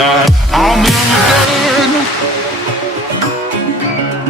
I'm in the dirt,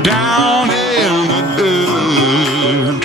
down in the dirt.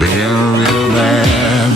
Been real bad.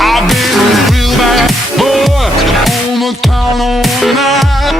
I've been real bad boy on the town all night.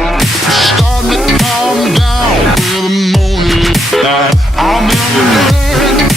Starting to calm down with the morning light. I'm in the dirt,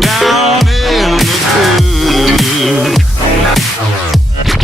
down in the dirt.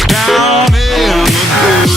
Down in the dirt,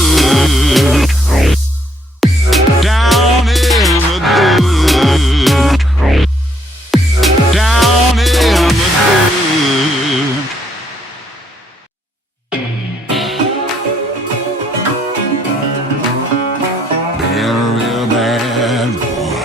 down in the dirt, down in the dirt. Been real bad boy.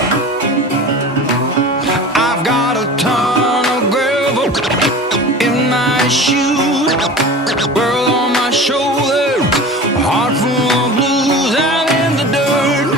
I've got a ton of gravel in my shoes, world on my shoulder, a heart full of blues, and in the dirt,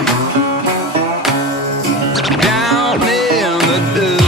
down in the dirt.